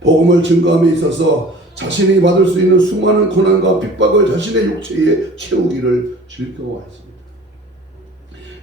복음을 증거함에 있어서 자신이 받을 수 있는 수많은 고난과 핍박을 자신의 육체에 채우기를 즐거워했습니다.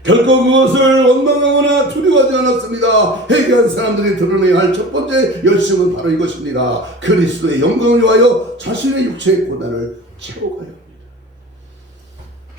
결코 그것을 원망하거나 두려워하지 않았습니다. 회개한 사람들이 드러내야 할 첫 번째 열심은 바로 이것입니다. 그리스도의 영광을 위하여 자신의 육체의 고난을 채워가야 합니다.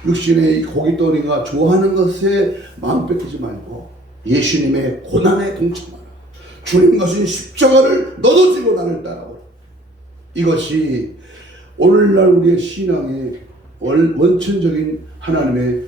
육신의 고깃덩어리가 좋아하는 것에 마음 뺏기지 말고 예수님의 고난에 동참하라. 주님 가신 십자가를 너도 지고 나를 따라오라. 이것이 오늘날 우리의 신앙의 원천적인 하나님의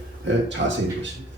자세인 것입니다.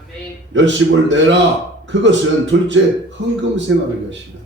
아멘. 열심을 내라. 그것은 둘째 헌금생활의 것이다.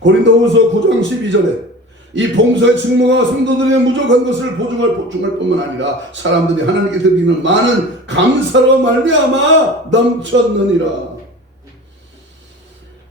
고린도후서 9장 12절에 이 봉사의 직무가 성도들의 무족한 것을 보충할 뿐만 아니라 사람들이 하나님께 드리는 많은 감사로 말미암아 넘쳤느니라.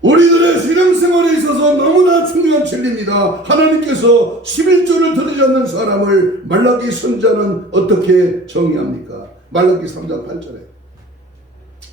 우리들의 신앙생활에 있어서 너무나 중요한 진리입니다. 하나님께서 11조를 드리지 않는 사람을 말라기 선자는 어떻게 정의합니까? 말라기 3장 8절에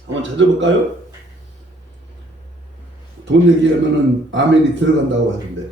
한번 찾아볼까요? 돈 얘기하면은 아멘이 들어간다고 하던데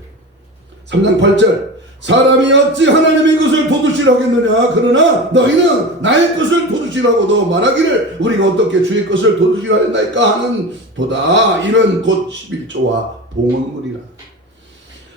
3장 8절 사람이 어찌 하나님의 것을 도둑질하고 하겠느냐 그러나 너희는 나의 것을 도둑질하고도 말하기를 우리가 어떻게 주의 것을 도둑질하였나이까 하는 도다. 이는 곧 11조와 봉헌물이라.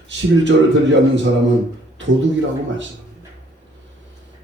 11조를 드리지 않는 사람은 도둑이라고 말씀합니다.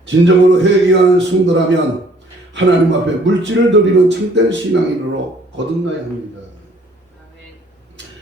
진정으로 회개하는 성도라면 하나님 앞에 물질을 드리는 참된 신앙인으로 거듭나야 합니다.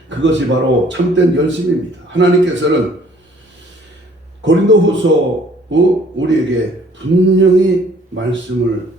그것이 바로 참된 열심입니다. 하나님께서는 고린도후서 우리에게 분명히 말씀을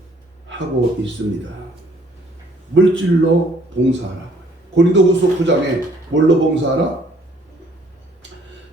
하고 있습니다. 물질로 봉사하라. 고린도후서 9장에 뭘로 봉사하라?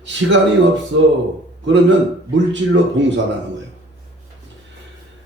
시간이 없어. 그러면 물질로 봉사하라는 거예요.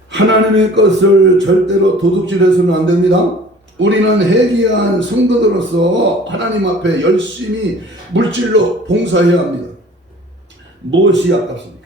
하나님의 것을 절대로 도둑질해서는 안 됩니다. 우리는 회개한 성도들로서 하나님 앞에 열심히 물질로 봉사해야 합니다. 무엇이 아깝습니까?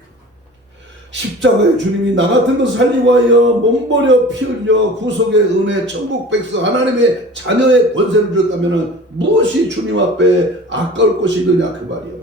십자가의 주님이 나 같은 것을 살리고 하여 몸버려 피 흘려 구속의 은혜 천국 백성 하나님의 자녀의 권세를 주었다면 무엇이 주님 앞에 아까울 것이 있느냐 그 말이요.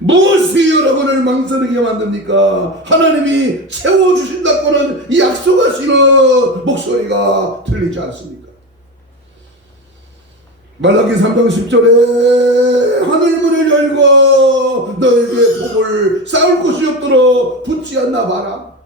무엇이 여러분을 망설이게 만듭니까? 하나님이 채워주신다고는 이 약속하시는 목소리가 들리지 않습니까? 말라기 3장 10절에 하늘문을 열고 너에게 복을 쌓을 곳이 없도록 붙지 않나 봐라.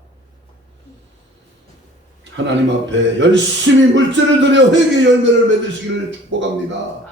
하나님 앞에 열심히 물질을 들여 회개 열매를 맺으시기를 축복합니다.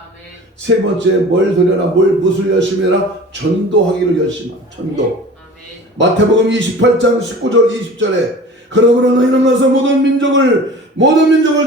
세 번째, 뭘 드려라, 무엇을 열심히 해라? 전도하기를 열심히 하라. 전도. 마태복음 28장 19절 20절에 그러므로 너희는 가서 모든 민족을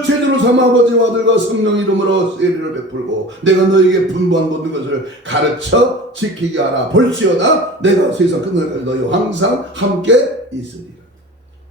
제주로 삼아 아버지와 아들과 성령 이름으로 세례를 베풀고 내가 너희에게 분부한 모든 것을 가르쳐 지키게 하라. 볼지어다 내가 세상 끝날까지 너희와 항상 함께 있으리라.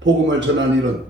복음을 전하는 일은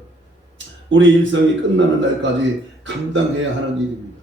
우리 일생이 끝나는 날까지 감당해야 하는 일입니다.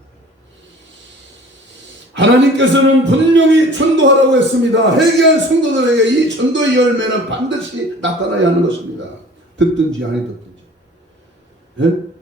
하나님께서는 분명히 전도하라고 했습니다. 회개한 성도들에게 이 전도의 열매는 반드시 나타나야 하는 것입니다. 듣든지 아니 듣든지.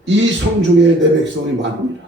이 성중에 내 백성이 많으니라.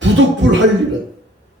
부득불할 일은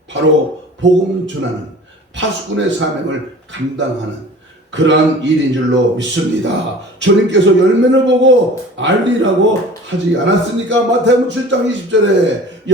바로 복음 전하는 파수꾼의 사명을 감당하는 그러한 일인 줄로 믿습니다. 주님께서 열매를 보고 알리라고 하지 않았습니까? 마태복음 7장 20절에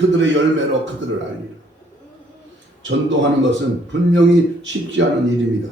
그들의 열매로 그들을 알리라. 전도하는 것은 분명히 쉽지 않은 일입니다.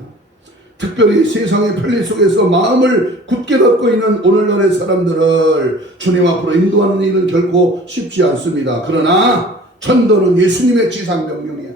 특별히 세상의 편리 속에서 마음을 굳게 닫고 있는 오늘날의 사람들을 주님 앞으로 인도하는 일은 결코 쉽지 않습니다. 그러나 전도는 예수님의 지상명령이야.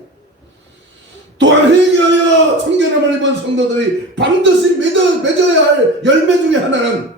또한 회개하여 청결함을 입은 성도들이 반드시 맺어야 할 열매 중에 하나는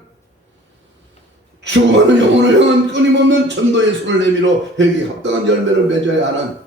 죽어가는 영혼을 향한 끊임없는 전도의 손을 내밀어 회개에 합당한 열매를 맺어야 하는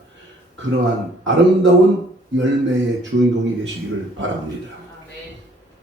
그러한 아름다운 열매의 주인공이 되시기를 바랍니다.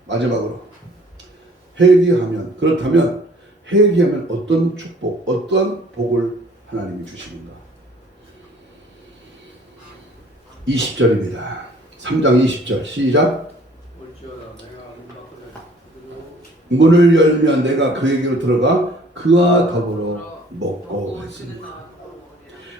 마지막으로 그렇다면 회개하면 어떤 축복, 어떤 복을 하나님이 주시는가? 20절입니다. 3장 20절 시작. 문을 열면 내가 그에게로 들어가 그와 더불어 먹고 있습니다.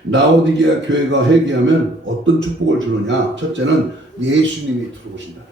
라오디게아 교회가 회개하면 어떤 축복을 주느냐? 첫째는 예수님이 들어오신다.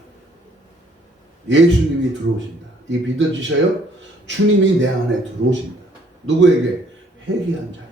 예수님이 들어오신다. 이 믿어지셔요? 주님이 내 안에 들어오신다. 누구에게? 회개한 자에게.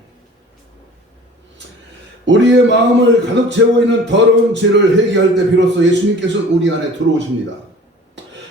우리의 마음을 가득 채워 있는 더러운 죄를 회개할 때 비로소 예수님께서는 우리 안에 들어오십니다.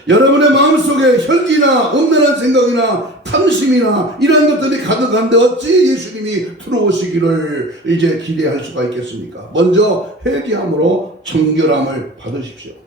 여러분의 마음속에 혈기나 음란한 생각이나 탐심이나 이런 것들이 가득한데 어찌 예수님이 들어오시기를 이제 기대할 수가 있겠습니까? 먼저 회개함으로 정결함을 받으십시오.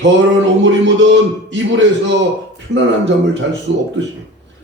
더러운 오물이 묻은 이불에서 편안한 잠을 잘 수 없듯이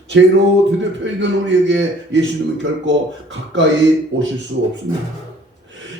죄로 뒤덮여 있는 우리에게 예수님은 결코 가까이 오실 수 없습니다.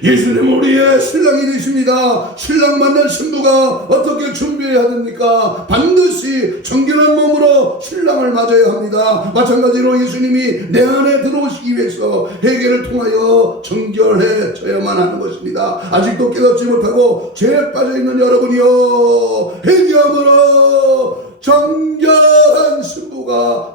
예수님은 우리의 신랑이 되십니다. 신랑 만난 신부가 어떻게 준비해야 됩니까? 반드시 정결한 몸으로 신랑을 맞아야 합니다. 마찬가지로 예수님이 내 안에 들어오시기 위해서 회개를 통하여 정결해져야만 하는 것입니다. 아직도 깨닫지 못하고 죄에 빠져있는 여러분이요, 회개함으로 정결한 신부가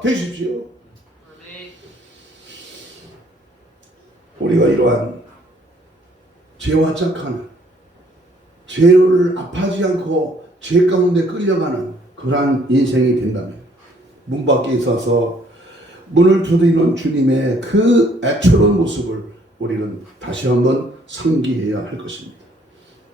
되십시오. 우리가 이러한 죄와 착한, 죄를 아파하지 않고 죄 가운데 끌려가는 그러한 인생이 된다면 문 밖에 있어서 문을 두드리는 주님의 그 애처로운 모습을 우리는 다시 한번 상기해야 할 것입니다.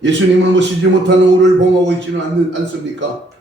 예수님을 모시지 못하는 우리를 범하고 있지는 않습니까?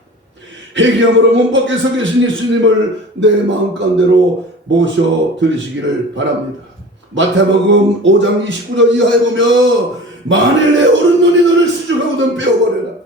회개함으로 문 밖에 서 계신 예수님을 내 마음 가운데로 모셔드리시기를 바랍니다. 마태복음 5장 29절 이하에 보면 만일 내 오른눈이 너를 수족하거든 빼어버려라.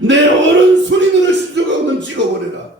내 오른손이 너를 수족하거든 찍어버려라.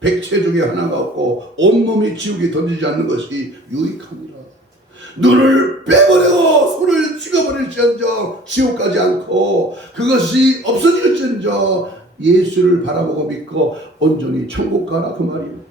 백체 중에 하나가 없고 온몸이 지옥에 던지지 않는 것이 유익합니다. 눈을 빼버리고 손을 찍어버릴지언정 지옥 가지 않고 그것이 없어질지언정 예수를 바라보고 믿고 온전히 천국 가라 그 말이에요.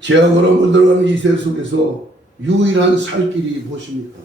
죄악으로 물들어가는 이 세상 속에서 유일한 살 길이 무엇입니까?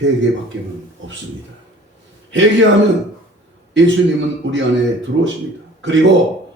회개밖에는 없습니다. 회개하면 예수님은 우리 안에 들어오십니다. 그리고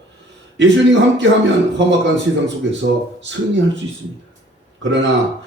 예수님과 함께하면 험악한 세상 속에서 승리할 수 있습니다. 그러나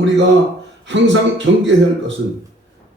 우리가 항상 경계해야 할 것은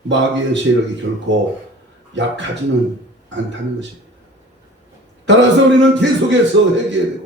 마귀의 세력이 결코 약하지는 않다는 것입니다. 따라서 우리는 계속해서 회개해야 되고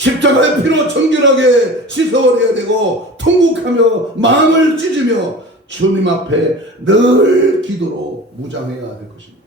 십자가의 피로 정결하게 씻어버려야 되고 통곡하며 마음을 찢으며 주님 앞에 늘 기도로 무장해야 될 것입니다.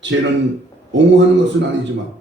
죄는 옹호하는 것은 아니지만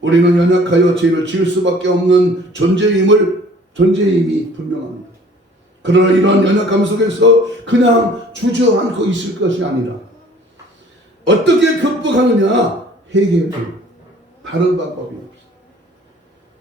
우리는 연약하여 죄를 지을 수밖에 없는 존재임이 분명합니다. 그러나 이러한 연약함 속에서 그냥 주저앉고 있을 것이 아니라 어떻게 극복하느냐? 해결을 다른 방법이 없어.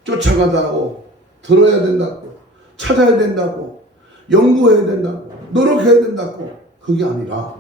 쫓아가다고 들어야 된다고 찾아야 된다고 연구해야 된다고 노력해야 된다고 그게 아니라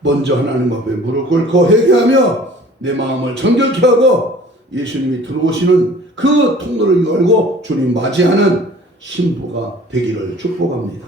먼저 하나님 앞에 무릎 꿇고 회개하며 내 마음을 정결케 하고 예수님이 들어오시는 그 통로를 열고 주님 맞이하는 신부가 되기를 축복합니다.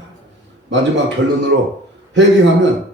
마지막 결론으로 회개하면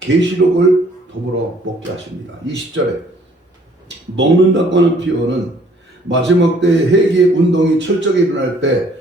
계시록을 더불어 먹게 하십니다. 20절에 먹는다고 하는 표현은 마지막 때의 회개 운동이 철저하게 일어날 때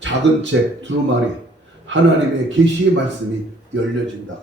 작은 책 두루마리 하나님의 계시의 말씀이 열려진다.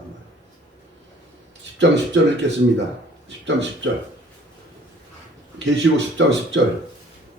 10장 10절 읽겠습니다. 10장 10절 계시록 10장 10절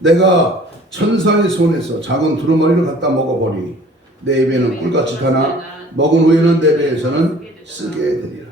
내가 천사의 손에서 작은 두루마리를 갖다 먹어보니 내 입에는 꿀같이 타나 먹은 후에는 내 배에서는 쓰게 되리라.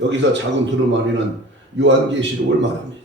여기서 작은 두루마리는 요한계시록을 말합니다.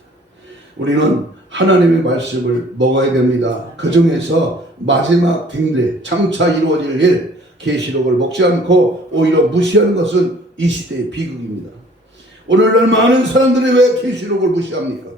우리는 하나님의 말씀을 먹어야 됩니다. 그 중에서 마지막 등대 장차 이루어질 일 계시록을 먹지 않고 오히려 무시하는 것은 이 시대의 비극입니다. 오늘날 많은 사람들이 왜 계시록을 무시합니까?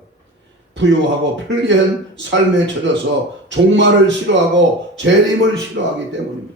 부유하고 편리한 삶에 젖어서 종말을 싫어하고 재림을 싫어하기 때문입니다.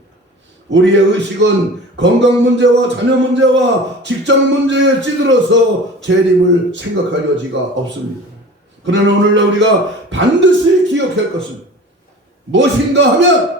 우리의 의식은 건강 문제와 자녀 문제와 직장 문제에 찌들어서 재림을 생각할 여지가 없습니다. 그러나 오늘날 우리가 반드시 기억할 것은 무엇인가 하면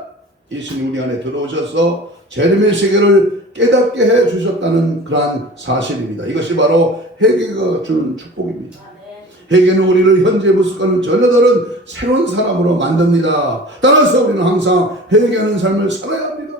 예수님 우리 안에 들어오셔서 재림의 세계를 깨닫게 해 주셨다는 그러한 사실입니다. 이것이 바로 회개가 주는 축복입니다. 회개는 우리를 현재 모습과는 전혀 다른 새로운 사람으로 만듭니다. 따라서 우리는 항상 회개하는 삶을 살아야 합니다.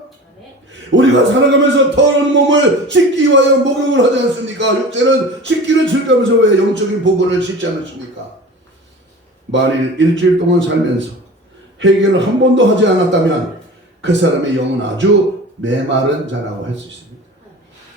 우리가 살아가면서 더러운 몸을 씻기 위하여 목욕을 하지 않습니까? 육체는 씻기를 즐기면서 왜 영적인 부분을 씻지 않습니까? 만일 일주일 동안 살면서 회개를 한 번도 하지 않았다면 그 사람의 영은 아주 메마른 자라고 할 수 있습니다.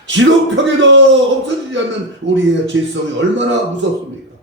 지독하게도 없어지지 않는 우리의 죄성이 얼마나 무섭습니까?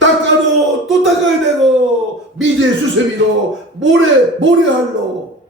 닦아도 또 닦아야 되고 미제 수세미로 모래알로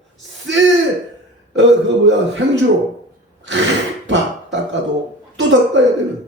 향주로 팍 닦아도 또 닦아야 되는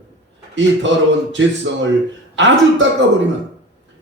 이 더러운 죄성을 아주 닦아버리는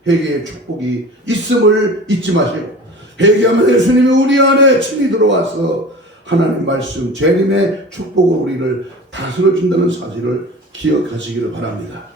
회개의 축복이 있음을 잊지 마시고 회개하면 예수님이 우리 안에 침이 들어와서 하나님 말씀 재림의 축복을 우리를 다스려 준다는 사실을 기억하시기를 바랍니다.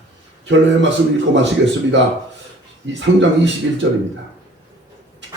결론의 말씀 읽고 마치겠습니다. 3장 21절입니다.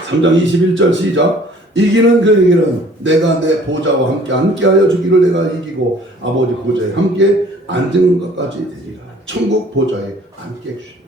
3장 21절 시작. 이기는 그에게는 내가 내 보좌와 함께하여 주기를 내가 이기고 아버지 보좌에 함께 앉은 것까지 되리라. 천국 보좌에 앉게 해주시라.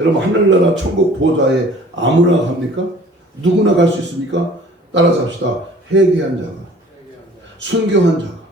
여러분 하늘나라 천국 보좌에 아무나 합니까? 누구나 갈 수 있습니까? 따라서 합시다. 회개한 자가, 순교한 자가.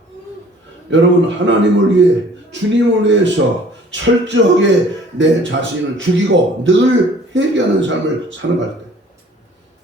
여러분 하나님을 위해 주님을 위해서 철저하게 내 자신을 죽이고 늘 회개하는 삶을 살아갈 때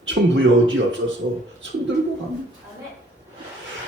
천부여 어디 없어서 손들고 갑니다.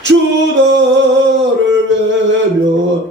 주 나를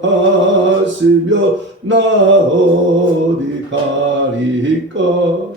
외면하시며 나 어디 가리까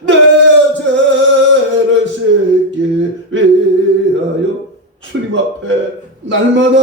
내 죄를 씻기 위하여 주님 앞에 날마다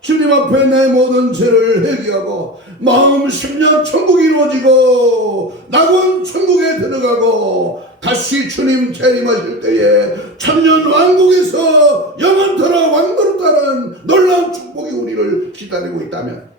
주님 앞에 내 모든 죄를 회개하고 마음 심령 천국이 이루어지고 낙원 천국에 들어가고 다시 주님 재림하실 때에 천년 왕국에서 영원토록 왕노릇하는 놀라운 축복이 우리를 기다리고 있다면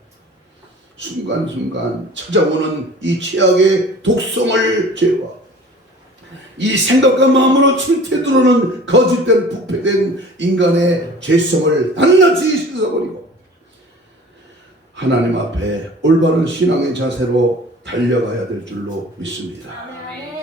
순간순간 찾아오는 이 죄악의 독성을 제거하고 이 생각과 마음으로 침투해 들어오는 거짓된 부패된 인간의 죄성을 낱낱이 씻어버리고 하나님 앞에 올바른 신앙의 자세로 달려가야 될 줄로 믿습니다.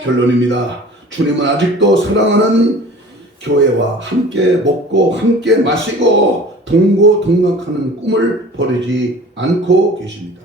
결론입니다. 주님은 아직도 사랑하는 교회와 함께 먹고 함께 마시고 동고동락하는 꿈을 버리지 않고 계십니다.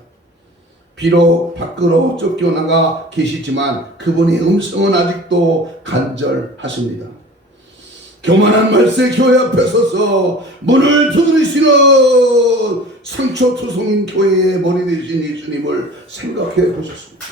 비록 밖으로 쫓겨나가 계시지만 그분의 음성은 아직도 간절하십니다. 교만한 말세 교회 앞에 서서 문을 두드리시는 상처투성인 교회의 머리 되신 예수님을 생각해 보셨습니다.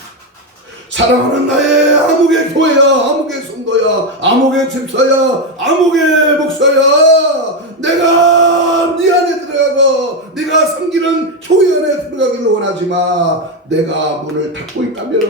사랑하는 나의 아무개 교회야, 아무개 성도야, 아무개 집사야, 아무개 목사야, 내가 네 안에 들어가고 네가 섬기는 교회 안에 들어가기를 원하지만 내가 문을 닫고 있다면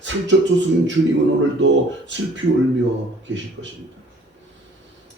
상처투성인 주님은 오늘도 슬피 울며 계실 것입니다.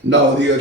라오디가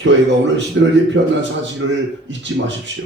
교회가 오늘 시대를 예표한다는 사실을 잊지 마십시오.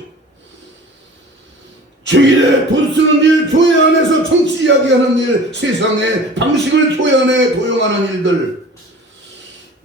주일에 돈 쓰는 일, 교회 안에서 정치 이야기하는 일, 세상의 방식을 교회 안에 도용하는 일들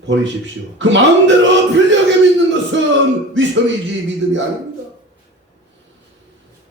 버리십시오. 그 마음대로 편리하게 믿는 것은 위선이지 믿음이 아닙니다.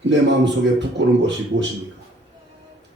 내 마음속에 부끄러운 것이 무엇입니까?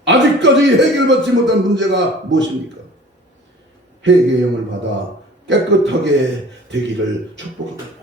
아직까지 해결받지 못한 문제가 무엇입니까? 회개의 영을 받아 깨끗하게 되기를 축복합니다.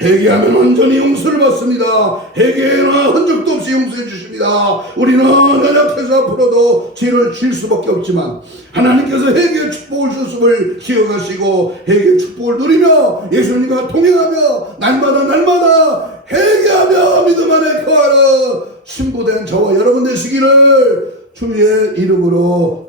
회개하면 완전히 용서를 받습니다. 회개나 흔적도 없이 용서해 주십니다. 우리는 연약해서 앞으로도 죄를 지을 수밖에 없지만 하나님께서 회개의 축복을 주셨음을 기억하시고 회개의 축복을 누리며 예수님과 동행하며 날마다 회개하며 믿음 안에 거하는 신부된 저와 여러분 되시기를 주의 이름으로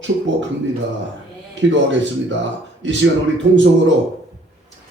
축복합니다. 기도하겠습니다. 이 시간 우리 통성으로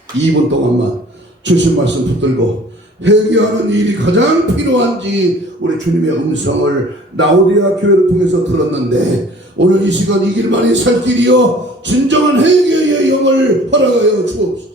2분 동안만 주신 말씀 붙들고 회개하는 일이 가장 필요한지 우리 주님의 음성을 라오디아 교회를 통해서 들었는데 오늘 이 시간 이 길만이 살 길이여 진정한 회개의 영을 허락하여 주옵소서.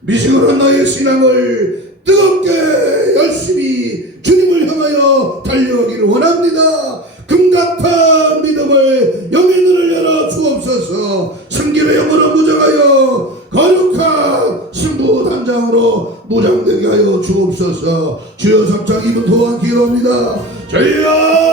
미식을 한 나의 신앙을 뜨겁게 열심히 주님을 향하여 달려가기를 원합니다. 금같은 믿음을 영의 눈을 열어 주옵소서. 성결의 영으로 무장하여 거룩한 신부 단장으로 무장되게 하여 주옵소서. 주여 3장 2분 동안 기도합니다. 주여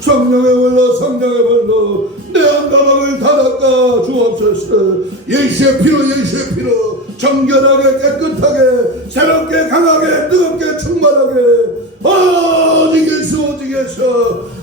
성령이여 성령의 불러 내 안가방을 닫아까 주옵소서. 예수의 피로 정결하게 깨끗하게 새롭게 강하게 뜨겁게 충만하게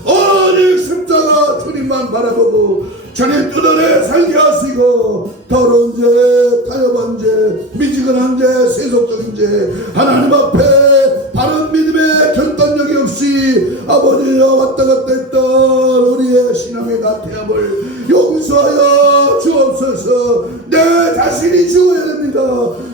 오직 십자가 주님만 바라보고 주님 뜻 안에 살게 하시고 더러운 죄, 타협한 죄, 미지근한 죄, 세속적인 죄 하나님 앞에 바른 믿음의 결단력이 없이 아버지와 왔다 갔다 했던 우리의 신앙의 나태함을 용서하여 주옵소서. 내 자신이 죽어야 됩니다.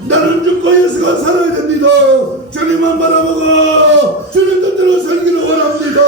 나는 죽고 예수가 살아야 됩니다. 주님만 바라보고 주님 뜻대로 살기를 원합니다.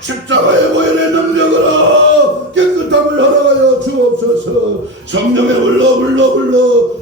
십자가의 보혈의 능력으로 깨끗함을 허락하여 주옵소서. 성령의 불러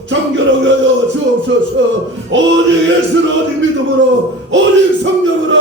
정결하게 하여 주옵소서. 오직 예수를 오직 믿음으로 오직 성령으로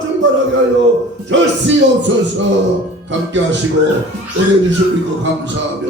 정말하게 하여 주시옵소서. 함께 하시고 은혜 주시고 감사하며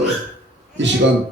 이 시간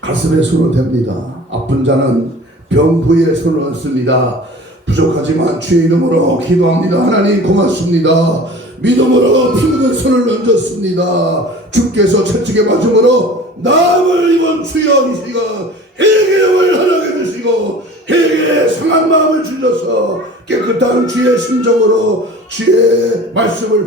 가슴에 손을 댑니다. 아픈 자는 병부에 손을 얹습니다. 부족하지만 주의 이름으로 기도합니다. 하나님 고맙습니다. 믿음으로 피 묻은 손을 얹었습니다. 주께서 채찍에 맞음으로 나음을 입은 주여 이 시간 회개를 허락해 주시고 회개의 상한 마음을 주셔서 깨끗한 주의 심정으로 주의 말씀을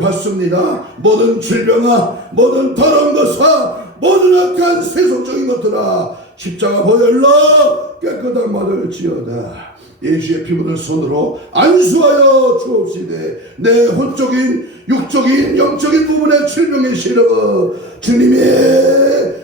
받습니다. 모든 질병아 모든 더러운 것과 모든 악한 세속적인 것들아 십자가 보혈로 깨끗한 마음을 지어다. 예수의 피 묻은 손으로 안수하여 주옵시되 내 혼적인 육적인 영적인 부분의 질병의 시력은 주님이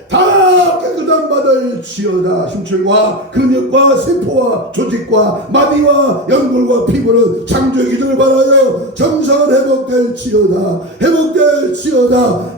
다 깨끗한 바를 지어다. 힘줄과 근육과 세포와 조직과 마디와 연골과 피부는 창조의 기둥을 바라여 정상을 회복될지어다.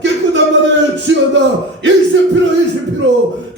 깨끗한 바를 지어다. 예수의 피로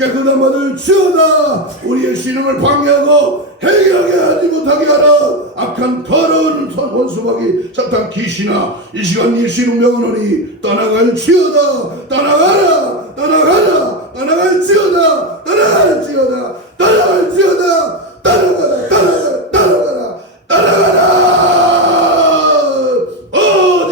깨끗한 바를 지어다. 우리의 신앙을 방해하고 해결하게 하지 못하게 하라. 악한 더러운 원수마귀 사탄 귀신아 이 시간 예수 이름 명하노니 떠나갈지어다.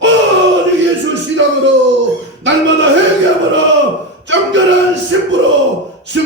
오직 예수 신앙으로 날마다 회개함으로 정결한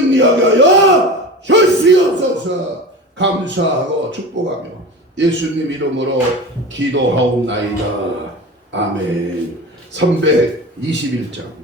승리하게 하여 주시옵소서. 감사하고 축복하며 예수님 이름으로 기도하옵나이다. 아멘. 321장.